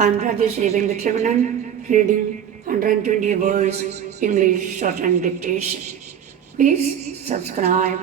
I'm Rajesh Venkatraman, reading 120 words English Shorthand Dictation. Please subscribe,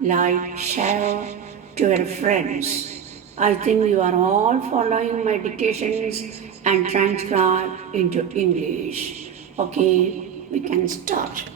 like, share to your friends. I think you are all following my dictations and transcribe into English. Okay, we can start.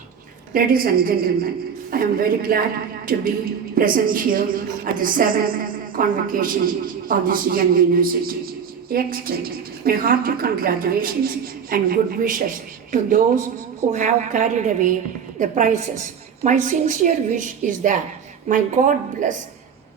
Ladies and gentlemen, I am very glad to be present here at the seventh convocation of this young university. I extend my hearty congratulations and good wishes to those who have carried away the prizes. My sincere wish is that my God bless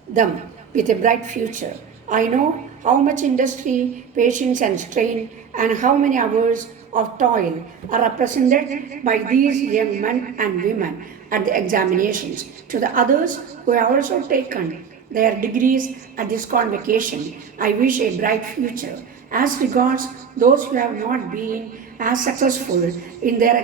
them with a bright future. I know how much industry, patience, and strain, and how many hours of toil are represented by these young men and women at the examinations. To the others who have also taken their degrees at this convocation, I wish a bright future. As regards those who have not been as successful in their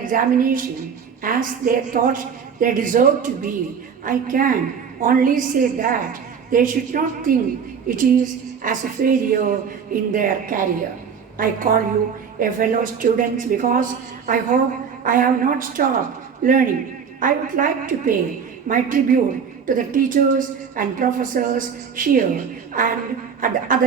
examination as they thought they deserved to be, I can only say that they should not think it is as a failure in their career. I call you a fellow students because I hope I have not stopped learning. I would like to pay my tribute to the teachers and professors here and at the other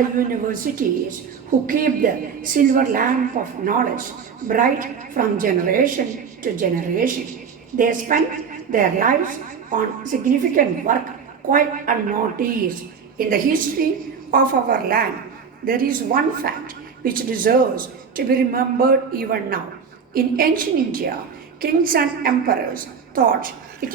universities who keep the silver lamp of knowledge bright from generation to generation. They spend their lives on significant work quite unnoticed. In the history of our land, there is one fact which deserves to be remembered even now. In ancient India, kings and emperors thought it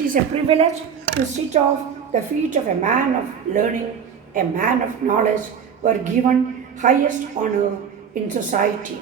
is a privilege to sit off the feet of a man of learning, a man of knowledge, were given highest honor in society.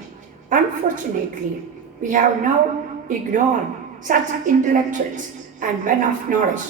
Unfortunately, we have now ignored such intellectuals and men of knowledge.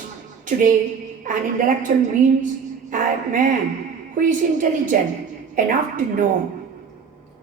Today, an intellectual means a man who is intelligent enough to know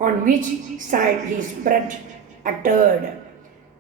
on which side his bread uttered.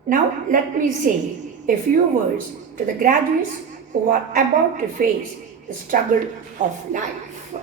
Now, let me say a few words to the graduates who are about to face the struggle of life.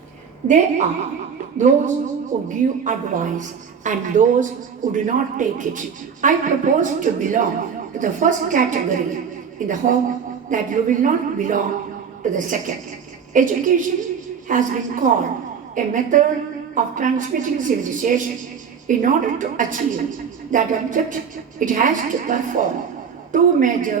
They are those who give advice and those who do not take it. I propose to belong to the first category in the hope that you will not belong to the second. Education has been called a method of transmitting civilization. In order to achieve that object, it has to perform two major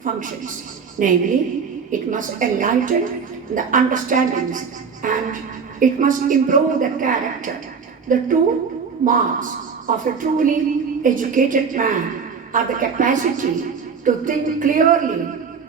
functions, namely, it must enlighten the understandings and it must improve the character. The two marks of a truly educated man are the capacity to think clearly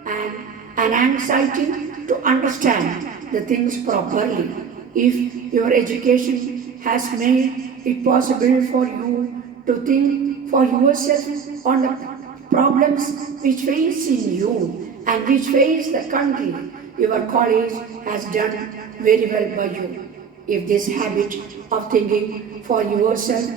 and an anxiety to understand the things properly. If your education has made it possible for you to think for yourself on the problems which face in you and which face the country, your college has done very well by you. If this habit of thinking for yourself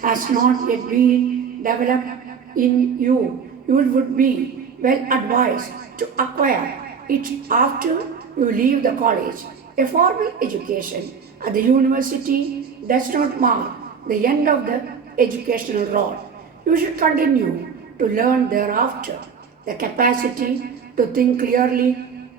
has not yet been developed in you, you would be well advised to acquire it after you leave the college. A formal education at the university does not mark the end of the educational road. You should continue to learn thereafter. The capacity to think clearly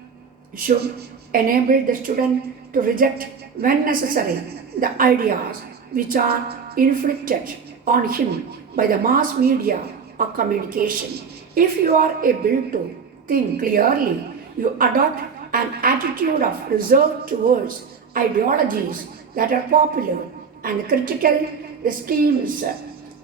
should enable the student to reject, when necessary, the ideas which are inflicted on him by the mass media or communication. If you are able to think clearly, you adopt an attitude of reserve towards ideologies that are popular and critical the schemes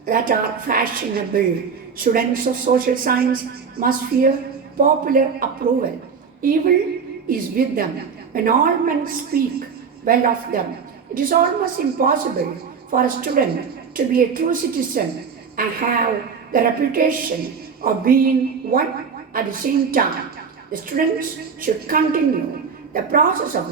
that are fashionable. Students of social science must fear popular approval. Evil is with them when all men speak well of them. It is almost impossible for a student to be a true citizen and have the reputation of being one at the same time. The students should continue the process of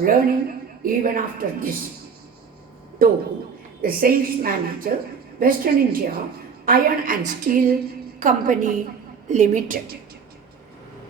learning even after this. Though the sales manager, Western India Iron and Steel Company Limited,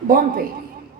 Bombay,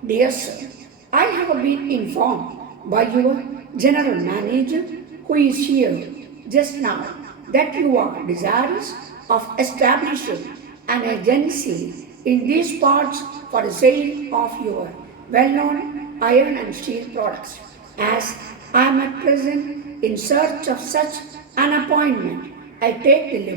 dear sir, I have been informed by your general manager who is here just now that you are desirous of establishing an agency in these parts for the sale of your well-known iron and steel products. As I am at present in search of such an appointment, I take the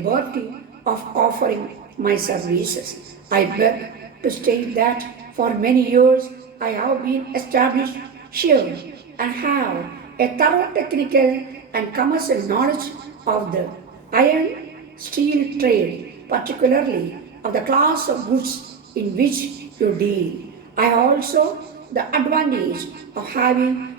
liberty of offering my services. I beg to state that for many years I have been established here and have a thorough technical and commercial knowledge of the iron steel trade, particularly of the class of goods in which you deal. I have also the advantage of having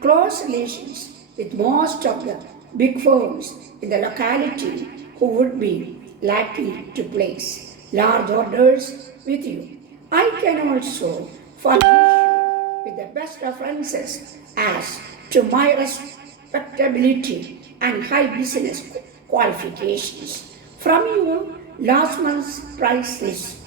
close relations with most of the big firms in the locality who would be likely to place large orders with you. I can also furnish you with the best references as to my respectability and high business qualifications. From your last month's price list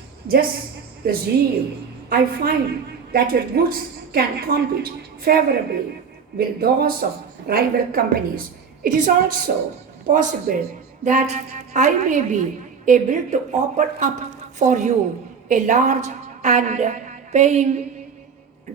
just received, I find that your goods can compete favorably with those of rival companies. It is also possible that I may be able to open up for you a large and paying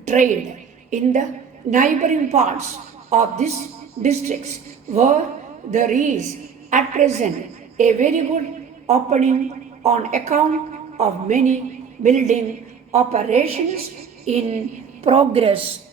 trade in the neighboring parts of these districts where there is at present a very good opening on account of many building operations in progress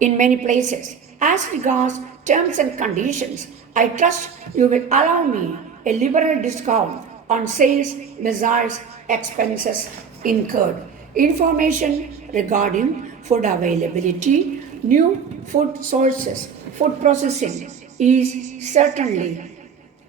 in many places. As regards terms and conditions, I trust you will allow me a liberal discount on sales besides expenses incurred. Information regarding food availability, new food sources, food processing is certainly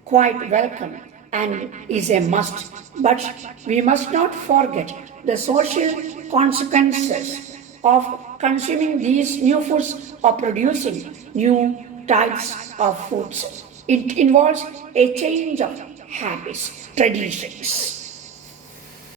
quite welcome and is a must. But we must not forget the social consequences of consuming these new foods or producing new types of foods. It involves a change of habits, traditions,